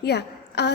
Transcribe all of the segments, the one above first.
Yeah,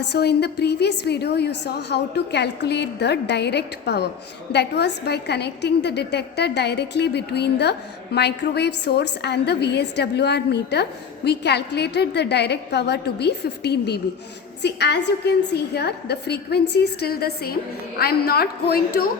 so in the previous video you saw how to calculate the direct power. That was by connecting the detector directly between the microwave source and the VSWR meter. We calculated the direct power to be 15 dB. See, as you can see here, the frequency is still the same. I am not going to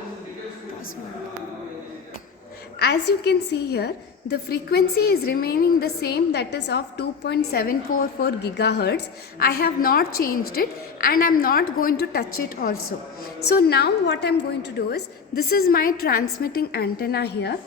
as you can see here, the frequency is remaining the same, that is of 2.744 gigahertz. I have not changed it and I am not going to touch it also. So now what I am going to do is, this is my transmitting antenna here.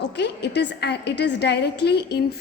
Okay, it is directly in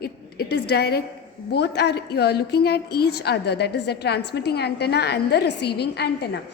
it is direct, both are looking at each other, that is the transmitting antenna and the receiving antenna.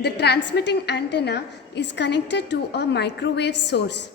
The transmitting antenna is connected to a microwave source.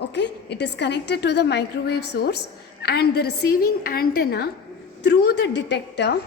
Okay, it is connected to the microwave source, and the receiving antenna through the detector.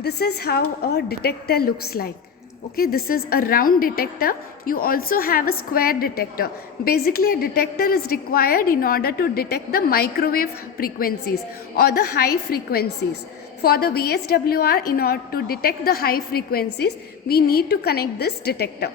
This is how a detector looks like. Okay, this is a round detector. You also have a square detector. Basically, a detector is required in order to detect the microwave frequencies or the high frequencies. For the VSWR, in order to detect the high frequencies, we need to connect this detector.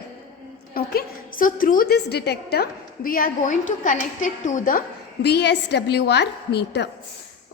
Okay, so through this detector we are going to connect it to the VSWR meter.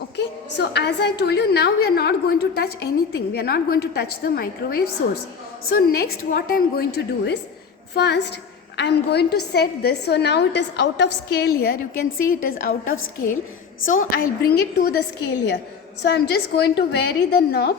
Okay, so as I told you, now we are not going to touch anything, we are not going to touch the microwave source. So next what I am going to do is, first I am going to set this. So now it is out of scale here, you can see it is out of scale. So I will bring it to the scale here. So I am just going to vary the knob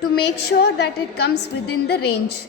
to make sure that it comes within the range.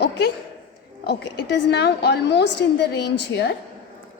Okay, okay, it is now almost in the range here.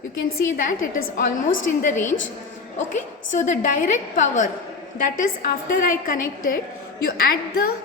You can see that it is almost in the range. Okay, so the direct power, that is after I connected, you add the,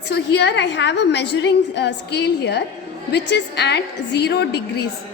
so here I have a measuring scale here which is at 0 degrees.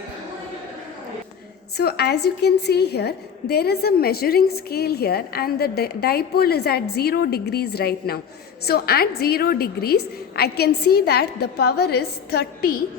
So as you can see here, there is a measuring scale here and the dipole is at 0 degrees right now. So at 0 degrees, I can see that the power is 30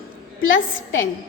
plus 10.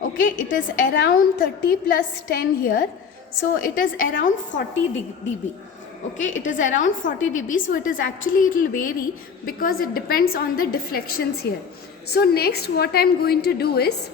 Okay, it is around 30 plus 10 here. So it is around 40 dB. Okay, it is around 40 dB. So it is actually, it will vary because it depends on the deflections here. So next what I am going to do is,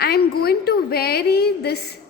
I am going to vary this,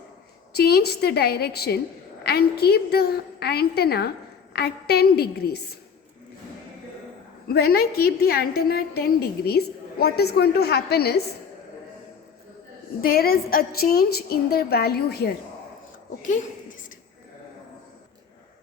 change the direction and keep the antenna at 10 degrees. When I keep the antenna at 10 degrees, what is going to happen is, there is a change in the value here. Okay,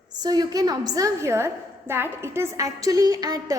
so you can observe here that it is actually at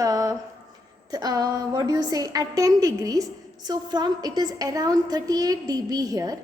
what do you say, at 10 degrees. So from, it is around 38 dB here.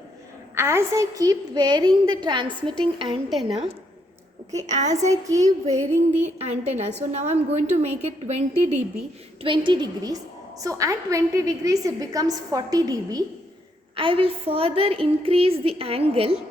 As I keep varying the transmitting antenna, okay, as I keep varying the antenna, so now I'm going to make it 20 dB, 20 degrees. So at 20 degrees it becomes 40 dB. I will further increase the angle.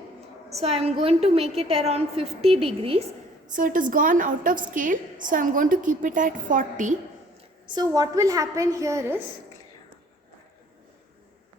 So I am going to make it around 50 degrees. So it has gone out of scale. So I am going to keep it at 40. So what will happen here is,